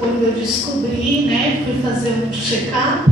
quando eu descobri, né, fui fazer um check-up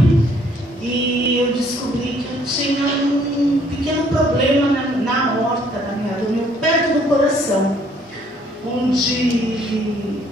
e eu descobri que eu tinha um pequeno problema na aorta, perto do coração, onde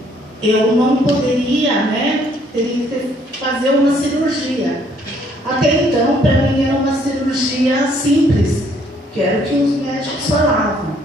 eu não poderia, né, teria que fazer uma cirurgia. Até então, para mim, era uma cirurgia simples, que era o que os médicos falavam.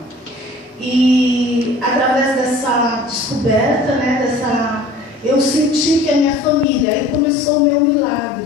E através dessa descoberta, né, eu senti que a minha família, aí começou o meu milagre,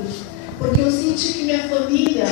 porque eu senti que minha família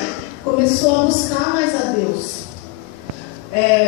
começou a buscar mais a Deus.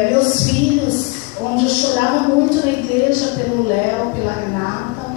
Meus filhos, onde eu chorava muito na igreja pelo Léo, pela Renata,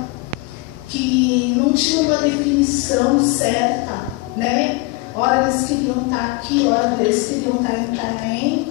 que não tinha uma definição certa, né? Ora eles queriam estar aqui, ora eles queriam estar em Itaém.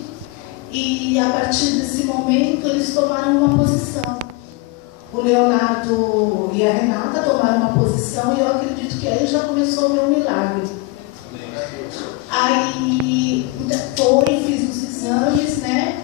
E a partir desse momento eles tomaram uma posição. O Leonardo e a Renata tomaram uma posição e eu acredito que aí já começou o meu milagre. Aí fiz os exames, né?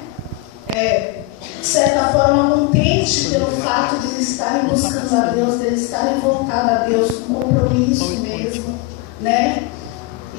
De certa forma contente pelo fato de eles estarem buscando a Deus, de eles estarem voltados a Deus, com compromisso mesmo, né?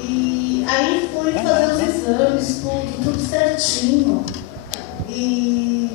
E aí fui fazer os exames, tudo certinho. E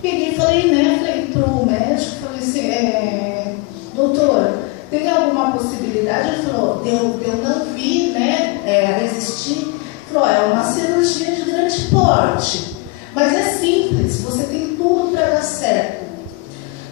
peguei e falei pro médico, falei assim, doutor, tem alguma possibilidade? Ele falou, eu não vi, né, resistir. Ele falou, é uma cirurgia de grande porte, mas é simples, você tem tudo para dar certo.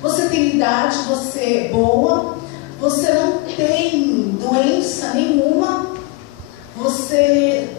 Você tem idade, você é boa, você não tem doença nenhuma, você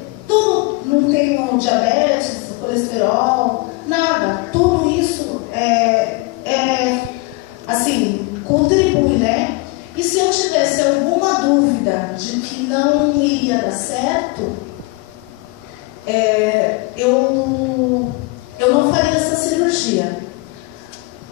não tem diabetes, colesterol, nada. Tudo isso assim, contribui, né? E se eu tivesse alguma dúvida de que não iria dar certo, eu não faria essa cirurgia.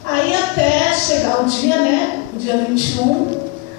Aí até chegar o dia, né? O dia 21,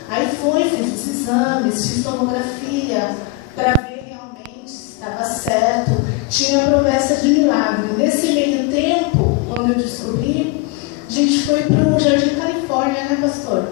aí fiz os exames, fiz tomografia, para ver realmente se estava certo, tinha promessa de milagre. Nesse meio tempo, quando eu descobri, a gente foi para o Jardim Califórnia, né, pastor?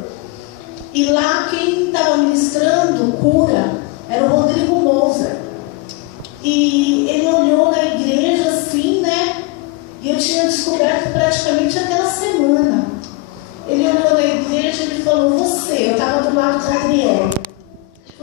E lá quem estava ministrando cura era o Rodrigo Moser. E ele olhou na igreja assim, né? E eu tinha descoberto praticamente aquela semana. Ele olhou na igreja e ele falou, eu estava do lado da Adriele.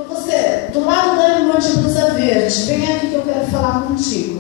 Você, do lado da irmã de blusa verde, vem aqui que eu quero falar contigo.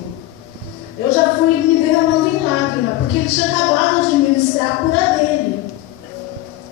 Eu já fui me derramando em lágrima, porque ele tinha acabado de ministrar a cura dele.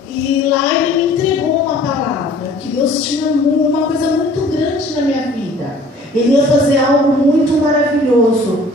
E lá ele me entregou uma palavra, que Deus tinha uma coisa muito grande na minha vida. Ele ia fazer algo muito maravilhoso,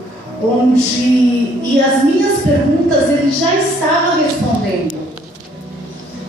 e as minhas perguntas ele já estava respondendo.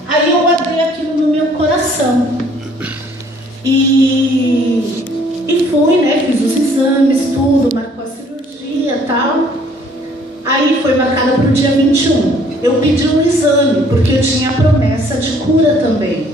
Aí eu guardei aquilo no meu coração. E fui, né? Fiz os exames, tudo, marcou a cirurgia e tal. Aí foi marcada para o dia 21. Eu pedi um exame, porque eu tinha a promessa de cura também,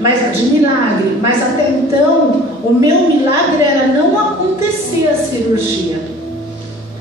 mas de milagre. Mas até então, o meu milagre era não acontecer a cirurgia.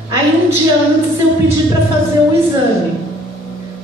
Aí um dia antes eu pedi para fazer um exame.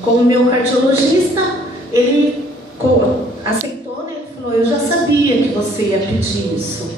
Com o meu cardiologista, ele aceitou, né? Ele falou, eu já sabia que você ia pedir isso.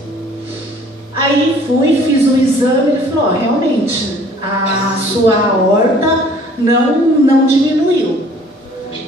Aí fui, fiz o exame, ele falou, realmente, a sua aorta não diminuiu.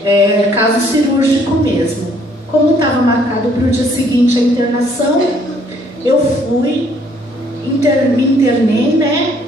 É caso cirúrgico mesmo. Como estava marcado para o dia seguinte a internação, eu fui, me internei, né?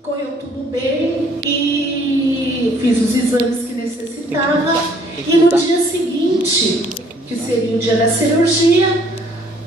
Correu tudo bem e fiz os exames que necessitava. E no dia seguinte, que seria o dia da cirurgia,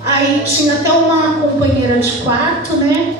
aí tinha até uma companheira de quarto, né?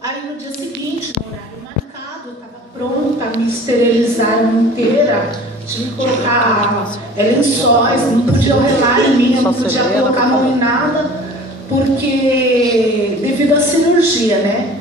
Aí no dia seguinte, no horário marcado, eu estava pronta, me esterilizaram inteira, tive que colocar lençóis, não podia relar em mim, não podia colocar a mão em nada, porque devido à cirurgia, né?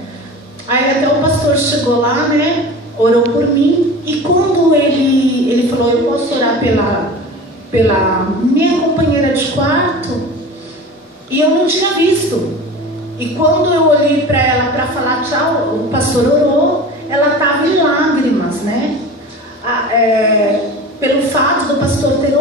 Aí até o pastor chegou lá, né? Orou por mim, e quando ele falou, eu posso orar pela minha companheira de quarto, e eu não tinha visto. E quando eu olhei para ela para falar tchau, o pastor orou, ela estava em lágrimas, né? Pelo fato do pastor ter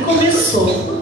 Aí começou.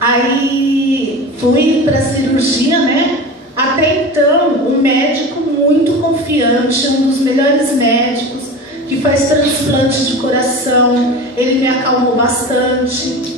Aí fui para a cirurgia, né? Até então, um médico muito confiante, um dos melhores médicos, que faz transplante de coração, ele me acalmou bastante.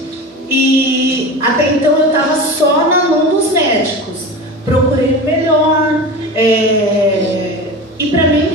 E até então eu estava só na mão dos médicos. Procurei o melhor, e para mim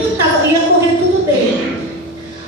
ia correr tudo bem.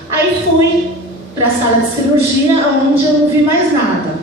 Aí fui para a sala de cirurgia, onde eu não vi mais nada.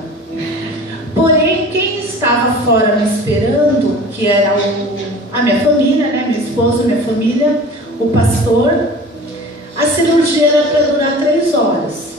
Porém, quem estava fora me esperando, que era a minha família, né, minha esposa, minha família, o pastor, a cirurgia era para durar 3 horas.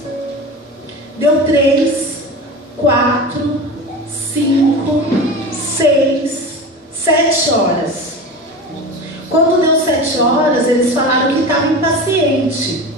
Deu 3, 4, 5, 6, 7 horas. Quando deu 7 horas, eles falaram que estava impaciente.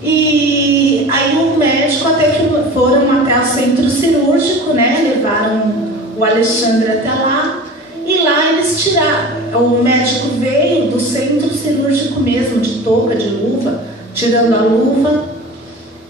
E aí o médico, até que foram até o centro cirúrgico, né? Levaram o Alexandre até lá. E lá eles tiraram. O médico veio do centro cirúrgico mesmo, de touca, de luva, tirando a luva,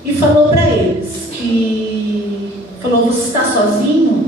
e falou para eles que... Falou, você está sozinho?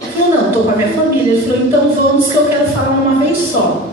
Eu falei, não, estou com a minha família. Ele falou, então vamos que eu quero falar uma vez só.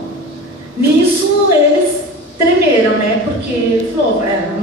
Nisso eles tremeram, né? Porque ele falou,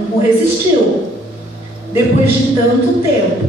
não resistiu. Depois de tanto tempo.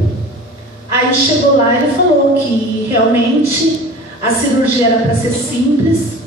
Aí chegou lá e ele falou que realmente a cirurgia era para ser simples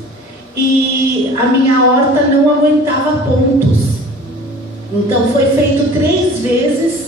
e a minha aorta não aguentava pontos. Então foi feito 3 vezes,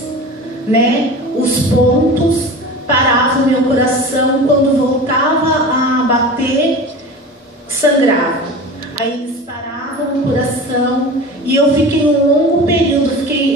né? Os pontos paravam meu coração, quando voltava a bater, sangrava. Aí eles paravam o coração e eu fiquei um longo período,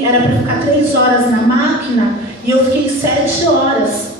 era para ficar 3 horas na máquina e eu fiquei 7 horas.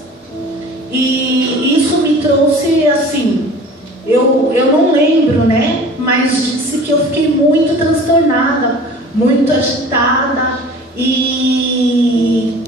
E isso me trouxe assim, eu não lembro, né? Mas disse que eu fiquei muito transtornada, muito agitada e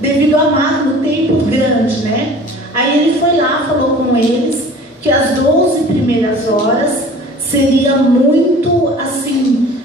devido a amar no tempo grande, né? Aí ele foi lá, falou com eles que as 12 primeiras horas seria muito assim,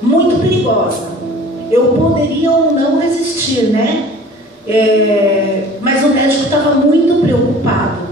muito perigosa. Eu poderia ou não resistir, né? Mas o médico estava muito preocupado.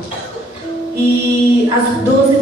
E as 12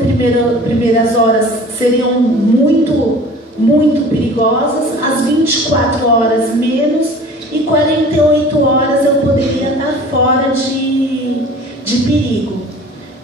primeiras horas seriam muito, muito perigosas, as 24 horas menos, e 48 horas eu poderia estar fora de perigo.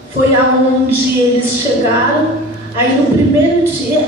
Foi aonde eles chegaram. Aí no primeiro dia,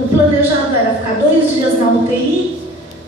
o planejado era ficar 2 dias na UTI,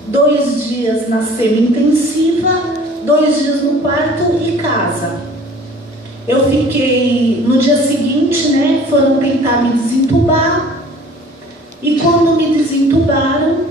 2 dias na semi-intensiva, 2 dias no quarto e casa. Eu fiquei, no dia seguinte, né, foram tentar me desentubar, e quando me desentubaram,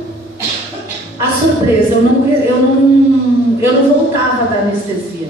a surpresa, eu não voltava da anestesia.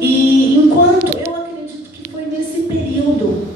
E enquanto, eu acredito que foi nesse período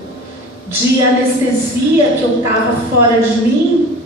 de anestesia que eu estava fora de mim,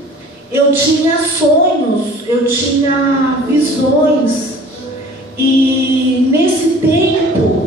eu tinha sonhos, eu tinha visões, e nesse tempo,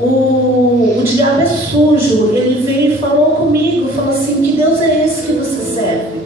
o diabo é sujo, ele veio e falou comigo, falou assim, que Deus é esse que você serve?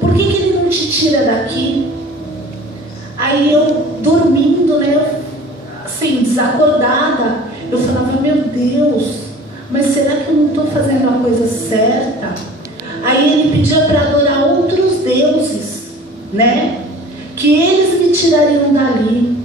Por que ele não te tira daqui? Aí eu dormindo, né, assim, desacordada, eu falava, meu Deus, mas será que eu não estou fazendo a coisa certa? Aí ele pedia para adorar outros deuses, né, que eles me tirariam dali.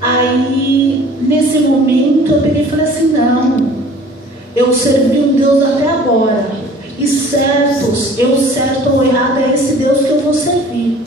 Aí, nesse momento, eu peguei e falei assim, não, eu servi um Deus até agora, e certo ou errado, é esse Deus que eu vou servir.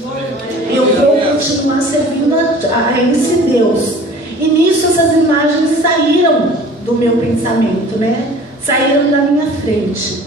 Eu vou continuar servindo a esse Deus. E nisso essas imagens saíram do meu pensamento, né? Saíram da minha frente.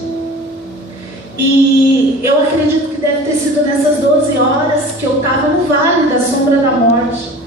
E eu acredito que deve ter sido nessas 12 horas que eu estava no vale da sombra da morte.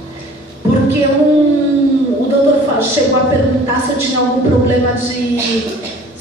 Porque o doutor chegou a perguntar se eu tinha algum problema se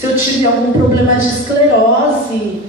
eu tive algum problema de esclerose.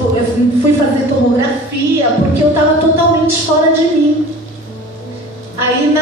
Eu fui fazer tomografia, porque eu estava totalmente fora de mim. Aí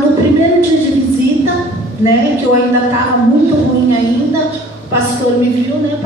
no primeiro dia de visita, né, que eu ainda estava muito ruim ainda, o pastor me viu, né,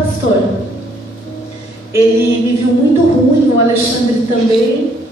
Ele me viu muito ruim, o Alexandre também.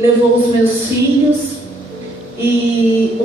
levou os meus filhos, e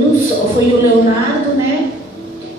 foi o Leonardo, né?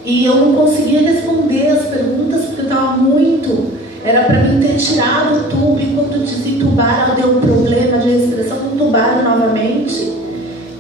E eu não conseguia responder as perguntas porque eu estava muito. Era para mim ter tirado o tubo, e quando desentubaram, deu um problema de restrição, entubaram novamente.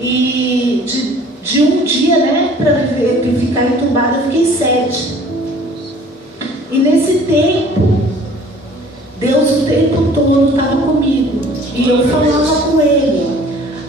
E de um dia, né, para ficar entubada, eu fiquei 7. E nesse tempo, Deus o tempo todo estava comigo. E eu falava com Ele.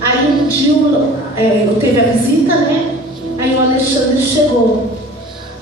Aí um dia eu teve a visita, né? Aí o Alexandre chegou.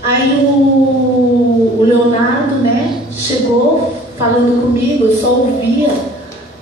Aí o Leonardo, né, chegou falando comigo, eu só ouvia.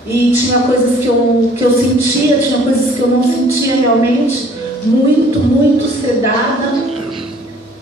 E tinha coisas que eu sentia, tinha coisas que eu não sentia realmente. Muito, muito sedada.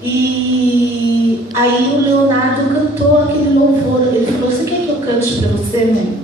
E aí o Leonardo cantou aquele louvor. Ele falou: você quer que eu cante para você, mãe?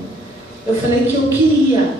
Eu falei que eu queria.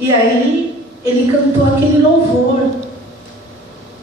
E aí ele cantou aquele louvor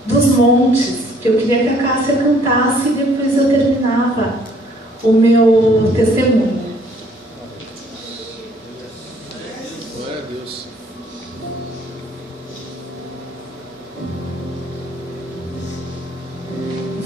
dos montes, que eu queria que a Cássia cantasse, e depois eu terminava o meu testemunho. Glória a Deus.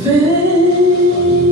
Vem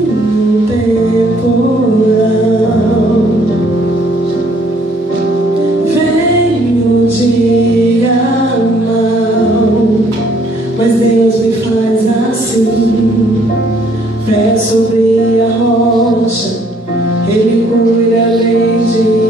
um temporal, vem um dia mau, mas Deus me faz assim, pé sobre a rocha, Ele cuida além de mim.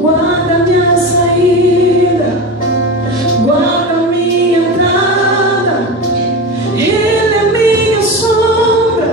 Guarda minha saída, guarda minha entrada, Ele é minha sombra,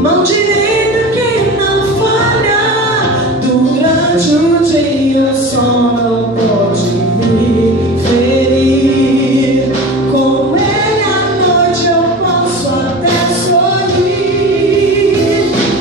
mão direita que não falha. Durante o dia o sol não pode me ferir, com Ele à noite eu posso até sorrir.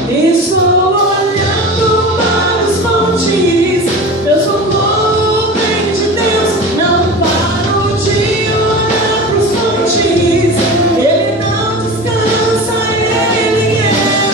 Estou olhando para os montes, meu socorro vem de Deus, não paro de olhar para os montes. Ele não descansa, Ele é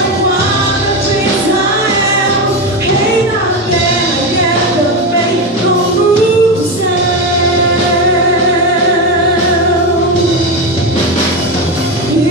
o guarda de Israel, Rei na terra e é também dono do céu.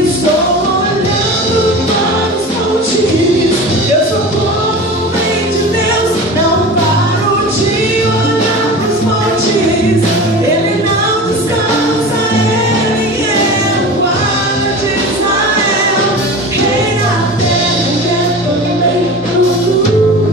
Estou olhando para os montes, meu socorro vem de Deus, não paro de olhar para os montes. Ele não descansa, Ele é o guarda de Israel, Rei na terra e é também dono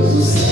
do céu.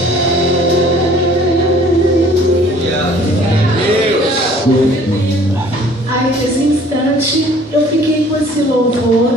Aí nesse instante eu fiquei com esse louvor,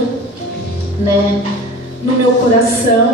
né, no meu coração.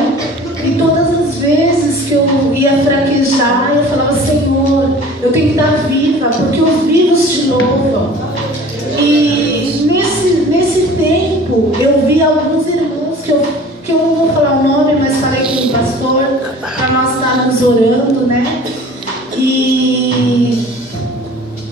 E todas as vezes que eu ia fraquejar, eu falava: Senhor, eu tenho que estar viva, porque os vivos te louvam. E nesse tempo eu vi alguns irmãos que eu não vou falar o nome, mas falei com o pastor para nós estarmos orando, né? E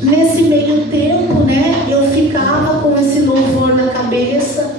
nesse meio tempo, né, eu ficava com esse louvor na cabeça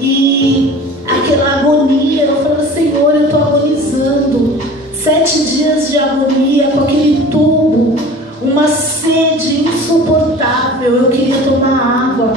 e aquela agonia. Eu falava: Senhor, eu estou agonizando. 7 dias de agonia com aquele tubo, uma sede insuportável. Eu queria tomar água.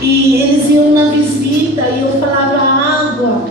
E eles iam na visita e eu falava: água.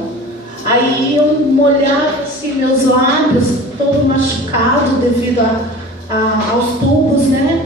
Aí eu molhava assim meus lábios, todo machucado devido aos tubos, né?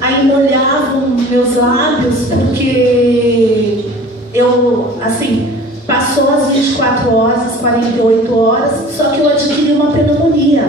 Aí molhavam meus lábios, porque eu, assim, passou as 24 horas, as 48 horas, só que eu adquiri uma pneumonia,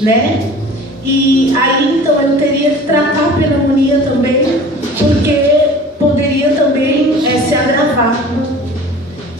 né? E aí então eu teria que tratar a pneumonia também, porque poderia também se agravar.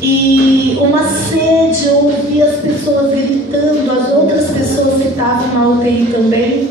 E uma sede, eu ouvia as pessoas gritando, as outras pessoas que estavam na UTI também,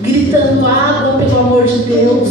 gritando: água, pelo amor de Deus.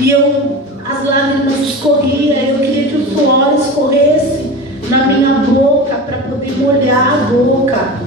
E as lágrimas escorriam, eu queria que o suor escorresse na minha boca para poder molhar a boca.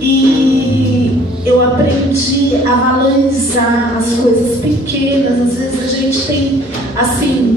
E eu aprendi a valorizar as coisas pequenas. Às vezes a gente tem, assim,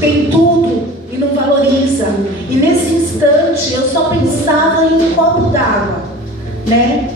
tem tudo e não valoriza. E nesse instante noite eu só pensava em um copo d'água, né?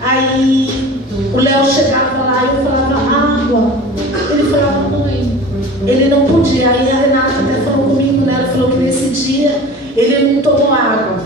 Aí o Léo chegava lá e eu falava água. Ele falava, mãe, ele não podia. Aí a Renata até falou comigo, né? Ela falou que nesse dia ele não tomou água,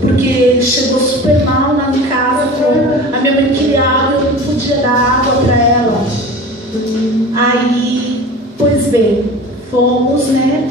porque ele chegou super mal na casa, falou, a minha mãe queria água, eu não podia dar água para ela. Aí, pois bem, fomos, né?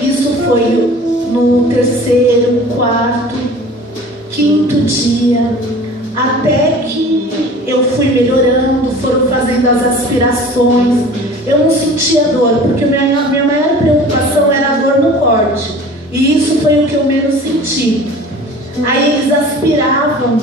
Isso foi no 3º, 4º, 5º dia, até que eu fui melhorando, foram fazendo as aspirações. Eu não sentia dor, porque minha maior preocupação era a dor no corte. E isso foi o que eu menos senti. Aí eles aspiravam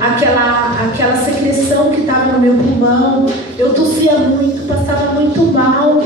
aquela secreção que estava no meu pulmão. Eu tossia muito, passava muito mal.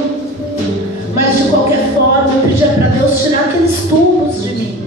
Mas de qualquer forma eu pedia para Deus tirar aqueles tubos de mim.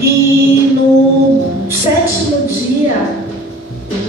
E no 7º dia,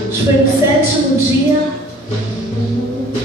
acho que foi no 7º dia,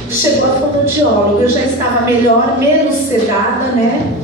chegou a fonoaudióloga. Eu já estava melhor, menos sedada, né?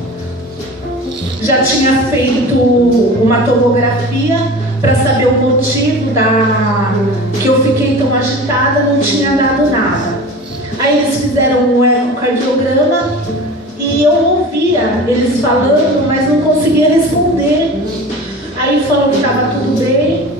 Já tinha feito uma tomografia para saber o motivo que eu fiquei tão agitada, não tinha dado nada. Aí eles fizeram um ecocardiograma e eu ouvia eles falando, mas não conseguia responder. Aí falou que estava tudo bem.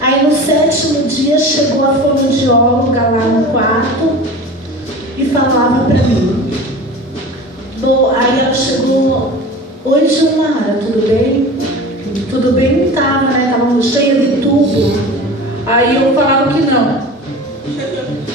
Aí no 7º dia chegou a fonoaudióloga lá no quarto e falava para mim. Aí ela chegou, oi Gilmara, tudo bem? Tudo bem? Não estava, né? Estava cheia de tubo. Aí eu falava que não.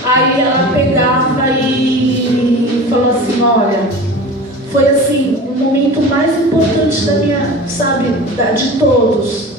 Aí ela pegava e falou assim, olha, foi assim, o momento mais importante da minha, sabe, de todos.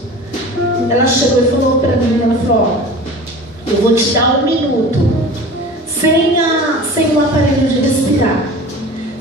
Ela chegou e falou pra mim, ela falou, ó, eu vou te dar 1 minuto, sem o aparelho de respirar.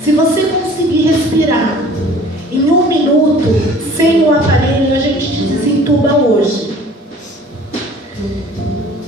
Se você conseguir respirar em 1 minuto, sem o aparelho, a gente te desentuba hoje.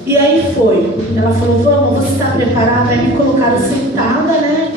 E aí foi. Ela falou, vamos, você está preparada? Aí me colocaram sentada, né?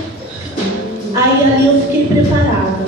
Aí ali eu fiquei preparada.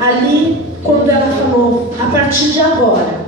Ali, quando ela falou, a partir de agora,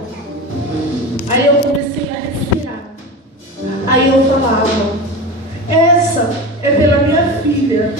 aí eu comecei a respirar. Aí eu falava, essa é pela minha filha.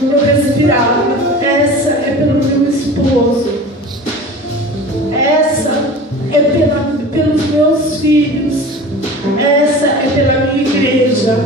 Eu respirava, essa é pelo meu esposo, essa é pelos meus filhos, essa é pela minha igreja.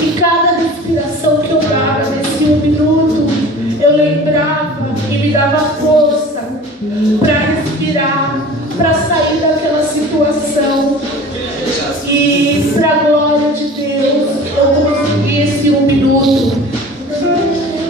E cada respiração que eu dava nesse 1 minuto, eu lembrava e me dava força para respirar, para sair daquela situação. E para a glória de Deus, eu consegui esse 1 minuto.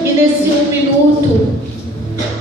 E nesse 1 minuto,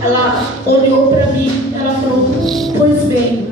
ela olhou para mim, ela falou, pois bem,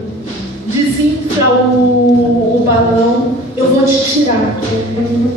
desinfla o balão, eu vou te tirar.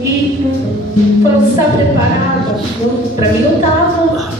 E falou, você está preparada? Para mim não estava.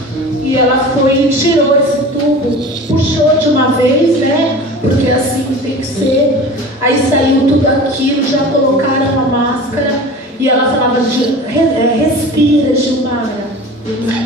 E ela foi e tirou esse tubo, puxou de uma vez, né? Porque assim tem que ser. Aí saiu tudo aquilo, já colocaram a máscara. E ela falava, respira, Gilmara.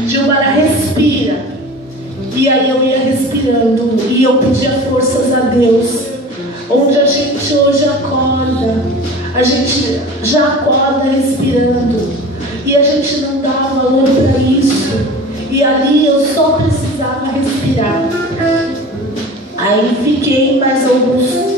Gilmara, respira. E aí eu ia respirando e eu pedia forças a Deus. Onde a gente hoje acorda, a gente já acorda respirando e a gente não dá valor para isso. E ali eu só precisava respirar. Aí fiquei mais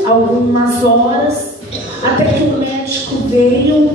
algumas horas até que o médico veio,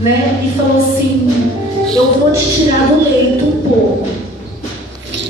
né, e falou assim, eu vou te tirar do leito um pouco.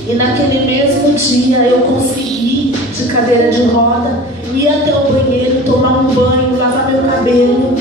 E naquele mesmo dia eu consegui, de cadeira de roda, ir até o banheiro, tomar um banho, lavar meu cabelo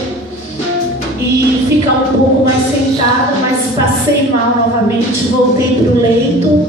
e ficar um pouco mais sentada, mas passei mal novamente, voltei para o leito.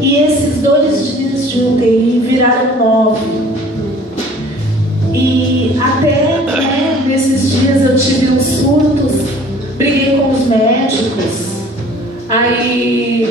E esses 2 dias de UTI viraram 9. E até, né, nesses dias eu tive uns surtos, briguei com os médicos.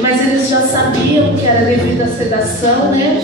Mas eles já sabiam que era devido à sedação, né?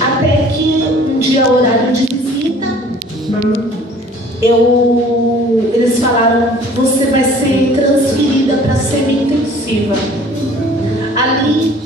Até que um dia, horário de visita, eles falaram, você vai ser transferida para semi-intensiva. Ali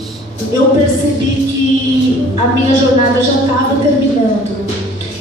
eu percebi que a minha jornada já estava terminando.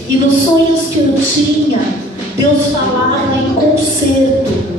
E nos sonhos que eu tinha, Deus falava em conserto.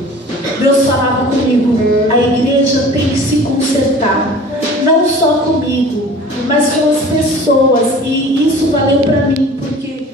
Deus falava comigo, a igreja tem que se consertar. Não só comigo, mas com as pessoas. E isso valeu para mim, porque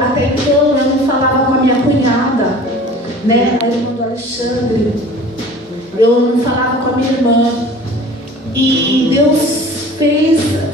até então eu não falava com a minha cunhada, né? A irmã do Alexandre. Eu não falava com a minha irmã. E Deus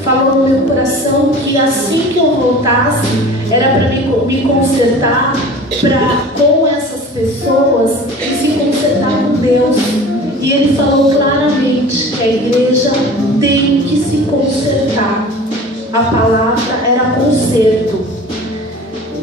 falou no meu coração que assim que eu voltasse, era para me consertar com essas pessoas e se consertar com Deus. E Ele falou claramente que a igreja tem que se consertar. A palavra era conserto.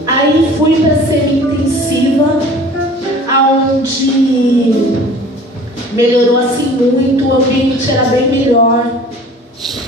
Aí fui para a semi-intensiva, aonde melhorou assim muito, o ambiente era bem melhor.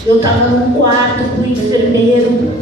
Eu estava num quarto com o enfermeiro,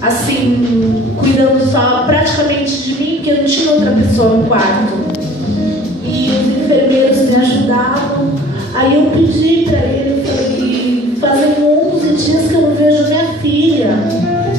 assim, cuidando só praticamente de mim, porque não tinha outra pessoa no quarto. E os enfermeiros me ajudavam. Aí eu pedi para ele, falei, fazem 11 dias que eu não vejo minha filha.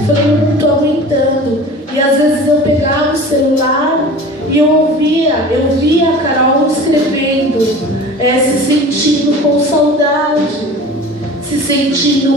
Falei, eu não estou aguentando. E às vezes eu pegava o celular e eu via a Carol escrevendo, se sentindo com saudade, se sentindo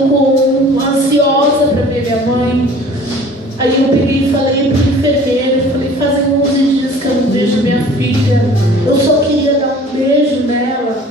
ansiosa para ver minha mãe. Aí eu peguei e falei para o enfermeiro, falei, fazem 11 dias que eu não vejo minha filha, eu só queria dar um beijo nela.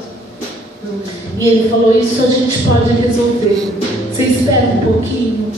E ele falou, isso a gente pode resolver, você espera um pouquinho.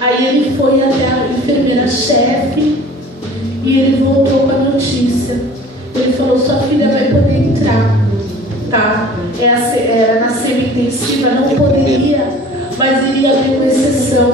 Aí ele foi até a enfermeira-chefe e ele voltou com a notícia. Ele falou, sua filha vai poder entrar, tá? Era na semi-intensiva, não poderia, mas iria abrir uma exceção.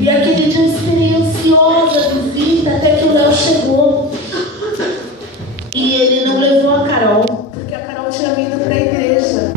E aquele dia eu esperei ansiosa a visita até que o Léo chegou. E ele não levou a Carol, porque a Carol tinha vindo para a igreja.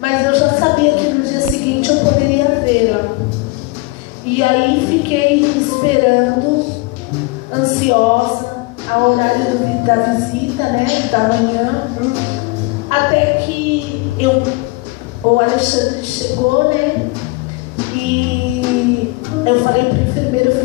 Mas eu já sabia que no dia seguinte eu poderia vê-la. E aí fiquei esperando, ansiosa, ao horário da visita, né, da manhã, até que o Alexandre chegou, né, e eu falei para o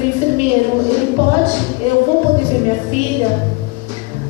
enfermeiro, ele pode, eu vou poder ver minha filha?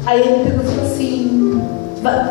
Aí ele pegou e falou assim,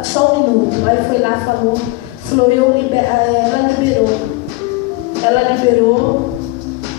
só um minuto. Aí foi lá, falou, ela liberou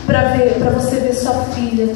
para você ver sua filha.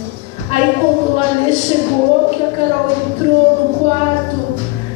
Aí quando o Alê chegou, que a Carol entrou no quarto,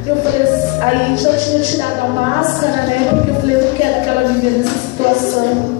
eu falei assim, aí já tinha tirado a máscara, né? Porque eu falei, eu não quero que ela viva nessa situação.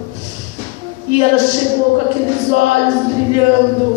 E ela chegou com aqueles olhos brilhando,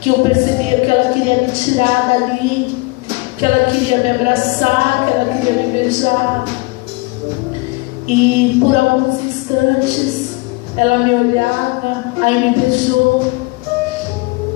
que eu percebia que ela queria me tirar dali, que ela queria me abraçar, que ela queria me beijar. E por alguns instantes ela me olhava, aí me beijou.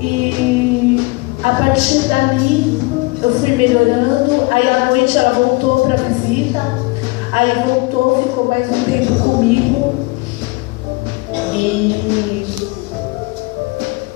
E a partir dali eu fui melhorando. Aí à noite ela voltou para a visita. Aí voltou, ficou mais um tempo comigo. E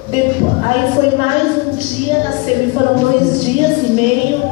depois, aí foi mais um dia na semi, foram 2 dias e meio.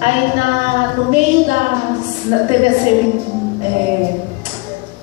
Aí no meio teve a semi,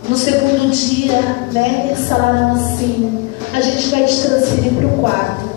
no segundo dia, né, eles falaram assim, a gente vai te transferir para o quarto.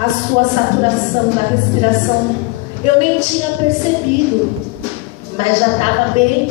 A sua saturação da respiração, eu nem tinha percebido, mas já estava bem.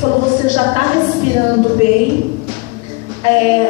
Falou, você já está respirando bem.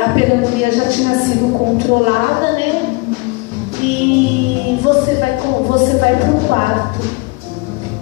A pneumonia já tinha sido controlada, né? E você vai para o quarto.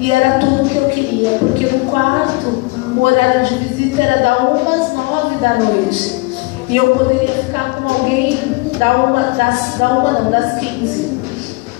E era tudo que eu queria, porque no quarto o horário de visita era da 1 às 9 da noite. E eu poderia ficar com alguém das 15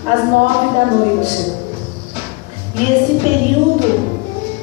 às 9 da noite. E esse período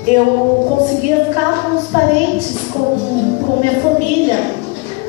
eu conseguia ficar com os parentes, com minha família.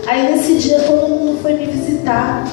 Aí nesse dia todo mundo foi me visitar,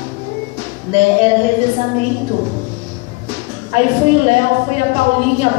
né? Era revezamento. Aí foi o Léo, foi a Paulinha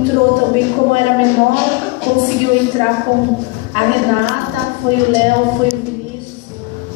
entrou também, como era menor, conseguiu entrar com a Renata, foi o Léo, foi o Vinícius,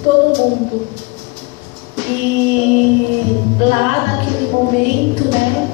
todo mundo. E lá naquele momento, né,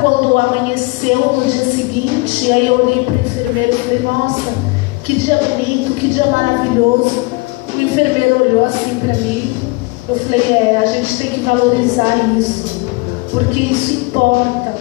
quando amanheceu no dia seguinte, aí eu olhei para o enfermeiro e falei, nossa, que dia bonito, que dia maravilhoso. assim para mim. Eu falei, a gente tem que valorizar isso, porque isso importa.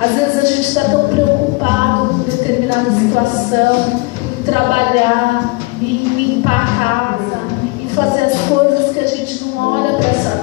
Às vezes a gente está tão preocupado com determinada situação, em trabalhar, em limpar a casa, em fazer as coisas que a gente não olha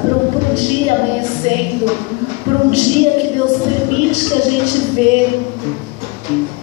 para um dia amanhecendo, para um dia que Deus permite que a gente vê.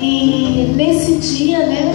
E nesse dia, né,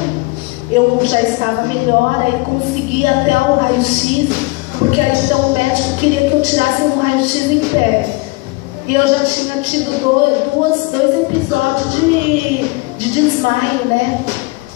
eu já estava melhor, aí consegui até o raio-x, porque aí então o médico queria que eu tirasse um raio-x em pé. E eu já tinha tido dois episódios de desmaio, né?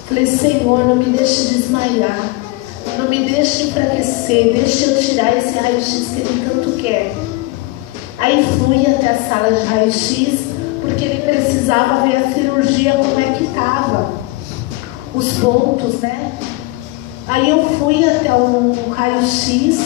Falei, Senhor, não me deixe desmaiar, não me deixe enfraquecer, deixe eu tirar esse raio-x que ele tanto quer. Aí fui até a sala de raio-x, porque ele precisava ver a cirurgia como é que estava, os pontos, né? Aí eu fui até o raio-x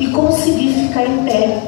e consegui ficar em pé.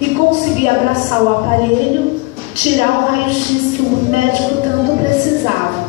E consegui abraçar o aparelho, tirar o raio-x que o médico tanto precisava.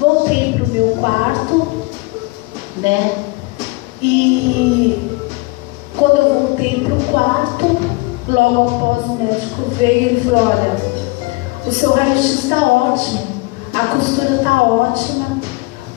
Voltei para o meu quarto, né? E quando eu voltei para o quarto, logo após o médico veio e falou, olha, o seu raio-x está ótimo, a costura está ótima,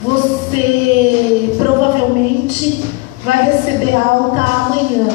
você provavelmente vai receber alta amanhã.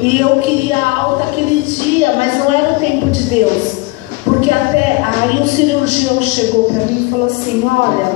E eu queria alta aquele dia, mas não era o tempo de Deus. Porque até aí o cirurgião chegou para mim e falou assim, olha,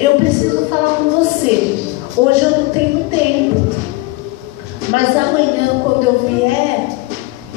eu preciso falar com você. Hoje eu não tenho tempo, mas amanhã quando eu vier,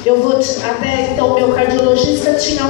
eu vou até então meu cardiologista tinha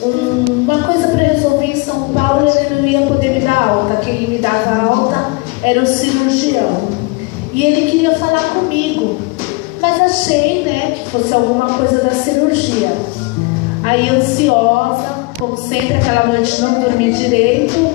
uma coisa para resolver em São Paulo, ele não ia poder me dar alta. Quem me dava alta era o cirurgião. E ele queria falar comigo, mas achei, né, que fosse alguma coisa da cirurgia. Aí ansiosa, como sempre, aquela noite não dormi direito,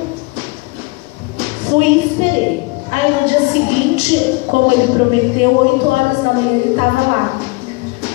fui e esperei. Aí no dia seguinte, como ele prometeu, 8 horas da manhã ele estava lá.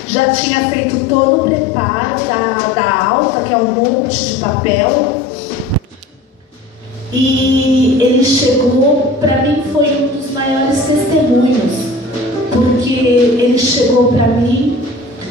Já tinha feito todo o preparo da alta, que é um monte de papel. E ele chegou, para mim foi um dos maiores testemunhos, porque ele chegou para mim,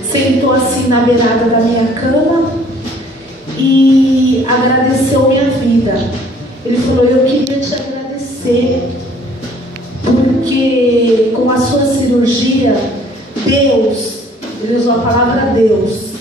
sentou assim na beirada da minha cama e agradeceu minha vida. Ele falou, eu queria te agradecer, porque com a sua cirurgia, Deus, ele usou a palavra Deus,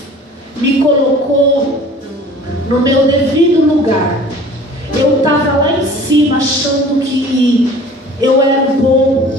me colocou no meu devido lugar. Eu estava lá em cima achando que eu era bom,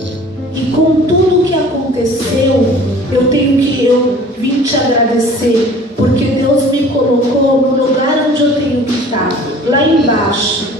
e com tudo que aconteceu, eu vim te agradecer, porque Deus me colocou no lugar onde eu tenho que estar, lá embaixo.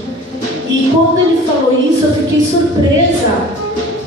E quando ele falou isso, eu fiquei surpresa,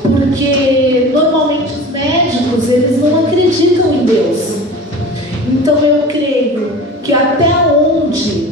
porque normalmente os médicos, eles não acreditam em Deus. Então eu creio que até onde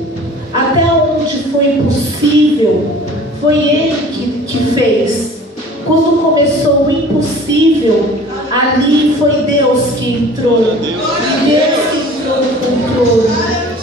foi impossível, foi Ele que fez. Quando começou o impossível, ali foi Deus que entrou. Deus que entrou no controle.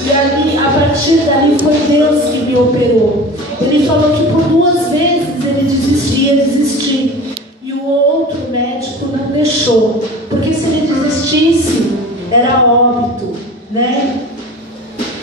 E ali, a partir dali, foi Deus que me operou. Ele falou que por 2 vezes ele ia desistir. E o outro médico não deixou. Porque se ele desistisse, era óbito, né?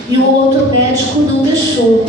E o outro médico não deixou.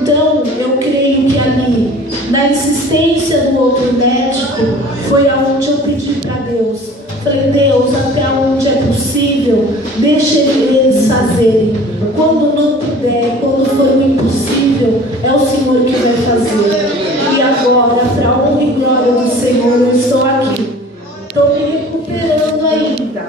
Então, eu creio que ali, na insistência do outro médico, foi aonde eu pedi para Deus. Falei, Deus, até onde é possível, deixa eles fazerem. Quando não puder, quando for o impossível, é o Senhor que vai fazer. E agora, para a honra e glória do Senhor, eu estou aqui. Estou me recuperando ainda.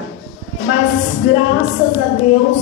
Mas graças a Deus,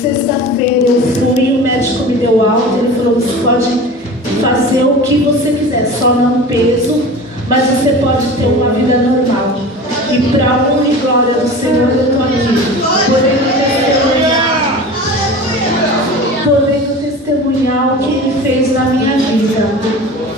sexta-feira eu fui e o médico me deu alta. Ele falou, você pode fazer o que você quiser, só não peso, mas você pode ter uma vida normal. E para a honra e glória do Senhor, eu estou aqui, podendo testemunhar o que Ele fez na minha vida.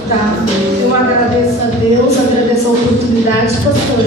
Tá? Eu agradeço a Deus, agradeço a oportunidade, pastor.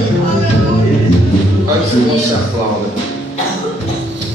Antes que você aplauda,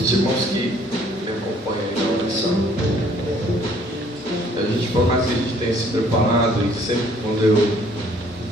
os irmãos que me acompanham na oração, a gente, por mais que a gente tenha se preparado, e sempre quando eu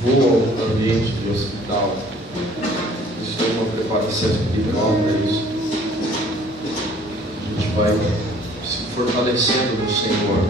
vou ao ambiente de hospital, estou numa preparação espiritual para isso. A gente vai se fortalecendo no Senhor,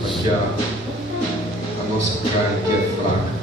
para que a nossa carne, que é fraca,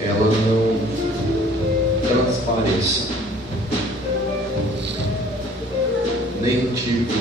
ela não transpareça nenhum tipo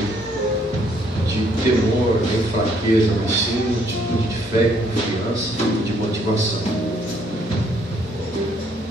de temor, nem fraqueza, mas sim um tipo de fé, confiança e de motivação.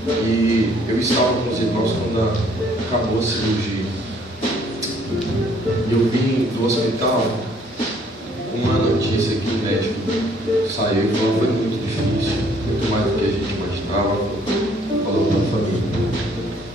E eu estava com os irmãos quando acabou a cirurgia. E eu vim do hospital com uma notícia que o médico saiu e falou que foi muito difícil, muito mais do que a gente imaginava, falou para a família.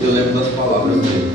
Eu lembro das palavras dele,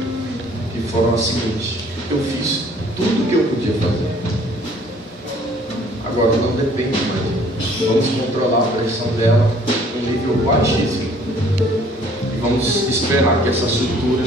que foram as seguintes: eu fiz tudo o que eu podia fazer. Agora não depende mais. Vamos controlar a pressão dela no nível baixíssimo. E vamos esperar que essa sutura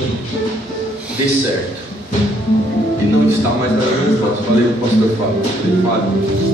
dê certo. E não está mais na mão. Eu falei para o pastor Fábio,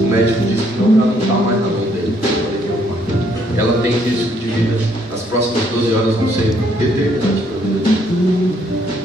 o médico disse que não, ela não está mais na mão dele. Eu falei, não, ela tem risco de vida. As próximas 12 horas vão ser determinantes para a vida dele.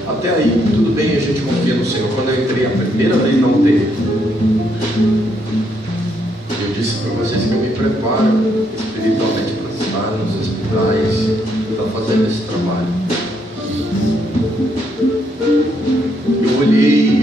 Até aí, tudo bem, a gente confia no Senhor. Quando eu entrei a primeira vez, não teve. Eu disse para vocês que eu me preparo espiritualmente para estar nos hospitais, para fazer esse trabalho. Eu olhei,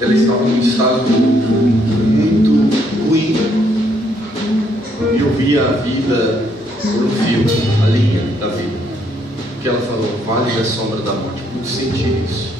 ela estava num estado muito ruim, e eu via a vida por um fio, a linha da vida. Que ela falou, vale da sombra da morte. Eu pude sentir isso.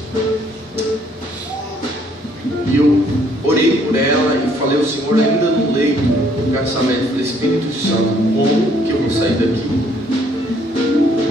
E eu orei por ela e falei ao Senhor, ainda no leito do casamento, falei, Espírito Santo, como que eu vou sair daqui?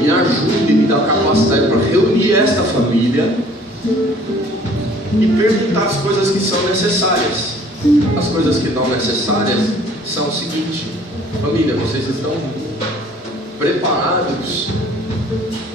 Me ajude, me dá capacidade para reunir esta família e perguntar as coisas que são necessárias. As coisas que não necessárias são o seguinte: família, vocês estão preparados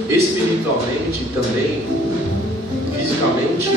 espiritualmente e também fisicamente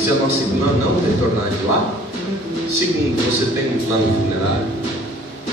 se a nossa irmã não retornar de lá? Segundo, você tem um plano funerário?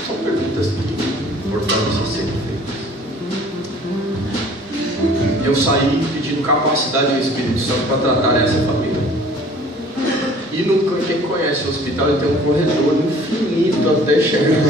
São perguntas importantes a serem feitas. Eu saí pedindo capacidade do Espírito Santo para tratar essa família. E quem conhece o hospital, ele tem um corredor infinito até chegar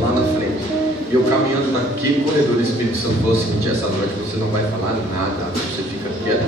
lá na frente. E eu caminhando naquele corredor, o Espírito Santo falou o seguinte: essa noite você não vai falar nada, você fica quieto,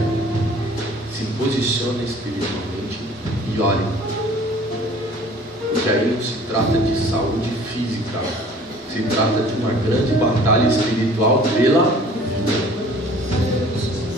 se posiciona espiritualmente e olhe. Porque aí não se trata de saúde física, se trata de uma grande batalha espiritual pela vida.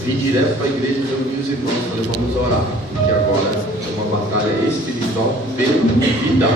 Vim direto para a igreja e reuni os irmãos, falei, vamos orar, porque agora é uma batalha espiritual pela vida.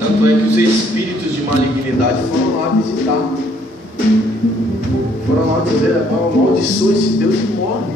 Tanto é que os espíritos de malignidade foram lá visitar, foram lá dizer, amaldiçoa esse Deus e morre,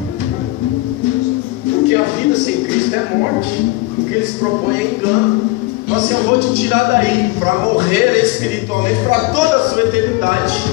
porque a vida sem Cristo é morte, o que eles propõem é engano. Então assim, eu vou te tirar daí para morrer espiritualmente para toda a sua eternidade.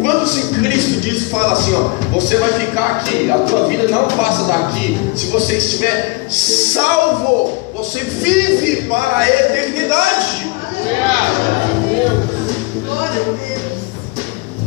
Quando Cristo diz, fala assim, ó, você vai ficar aqui, a tua vida não passa daqui. Se você estiver salvo, você vive para a eternidade.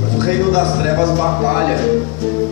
Mas o reino das trevas batalha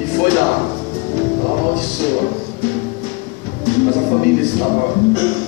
e foi lá, ela amaldiçoa. Mas a família estava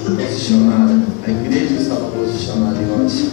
posicionada, a igreja estava posicionada em oração.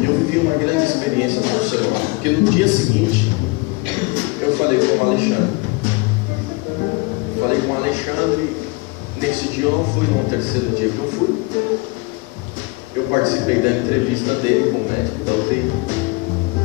E eu vivi uma grande experiência com o Senhor, porque no dia seguinte eu falei com o Alexandre. Nesse dia eu não fui, no terceiro dia que eu fui, eu participei da entrevista dele com o médico da UTI.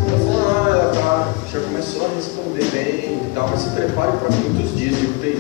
Ela falou, ela já começou a responder bem e tal, mas se prepare para muitos dias de UTI,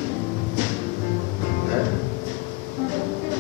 né?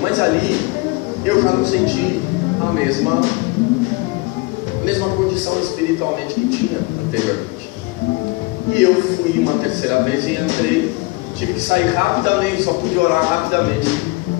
Mas ali eu já não senti a mesma condição espiritualmente que tinha anteriormente. E eu fui uma terceira vez e entrei, tive que sair rapidamente, só pude orar rapidamente,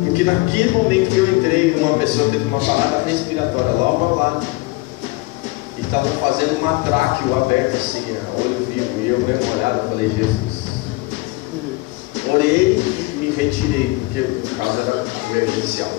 porque naquele momento que eu entrei, uma pessoa teve uma parada respiratória logo ao lado e estava fazendo uma tráqueo aberta assim, olho vivo, e eu dei uma olhada e falei, Jesus. Orei e me retirei, porque o caso era emergencial.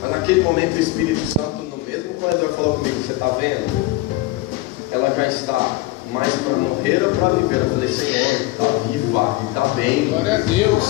Mas naquele momento o Espírito Santo, no mesmo corredor falou comigo, você está vendo? Ela já está mais para morrer ou para viver? Eu falei, Senhor, está viva e está bem. Glória a Deus.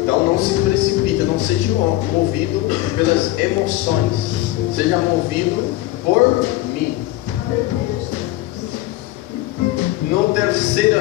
Então não se precipite, não seja movido pelas emoções, seja movido por mim.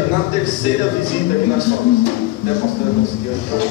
Na terceira visita que nós fomos, até a pastora conseguiu entrar,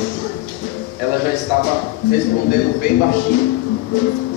ela já estava respondendo bem baixinho,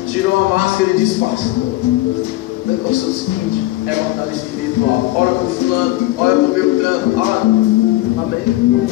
tirou a máscara e disse, pastor, o negócio é o seguinte, é batalha espiritual, ora por fulano, ora por Beltrano, ora, amém,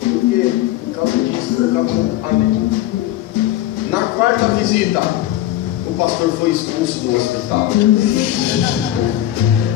porque por causa disso, por causa do amém. Na quarta visita, o pastor foi expulso do hospital.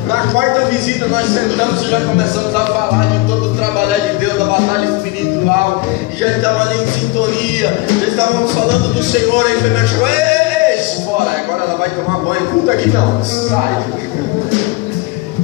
Na quarta visita nós sentamos e já começamos a falar de todo o trabalhar de Deus, da batalha espiritual, e já estava ali em sintonia, já estávamos falando do Senhor, aí a enfermeira chegou, ei, fora, agora ela vai tomar banho, culto aqui não, sai.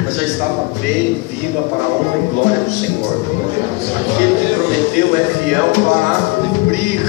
Mas já estava bem viva para a honra e glória do Senhor. Aquele que prometeu é fiel para cumprir.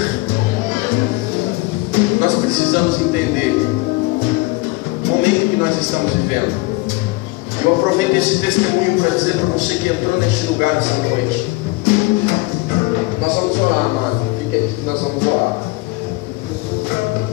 Nós precisamos entender o momento que nós estamos vivendo. Eu aproveito esse testemunho para dizer para você que entrou neste lugar essa noite. Nós vamos orar, amado. Fique aqui que nós vamos orar.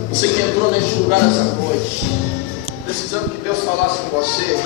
Você que entrou neste lugar essa noite, precisando que Deus falasse com você,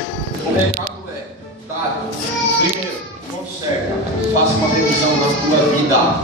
o recado é, tá? Primeiro, conserta, faça uma revisão na tua vida.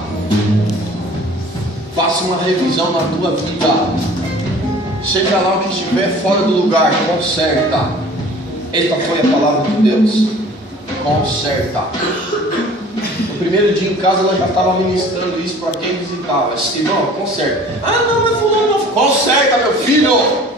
Faça uma revisão na tua vida. Seja lá o que estiver fora do lugar, conserta. Esta foi a palavra de Deus. Conserta. No primeiro dia em casa ela já estava ministrando isso para quem visitava. Disse, irmão, conserta. Ah não, mas fulano não. Conserta, meu filho. É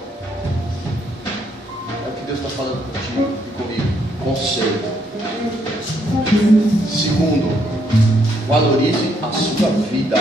o que Deus está falando contigo e comigo. Conserta. Segundo, valorize a sua vida.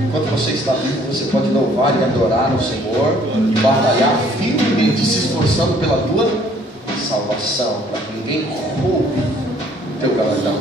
Enquanto você está vivo, você pode louvar e adorar o Senhor e batalhar firmemente, se esforçando pela tua salvação, para que ninguém roube o teu galardão.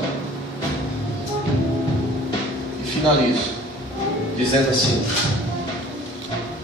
E finalizo dizendo assim: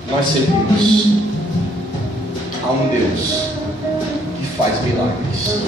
nós servimos a um Deus que faz milagres.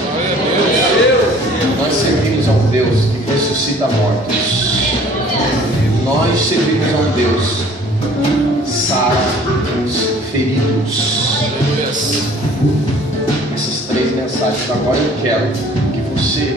Nós servimos a um Deus que ressuscita mortos. Nós servimos a um Deus sara os feridos. Essas 3 mensagens. Agora eu quero que você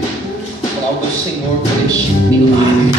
aplaude o Senhor por este milagre.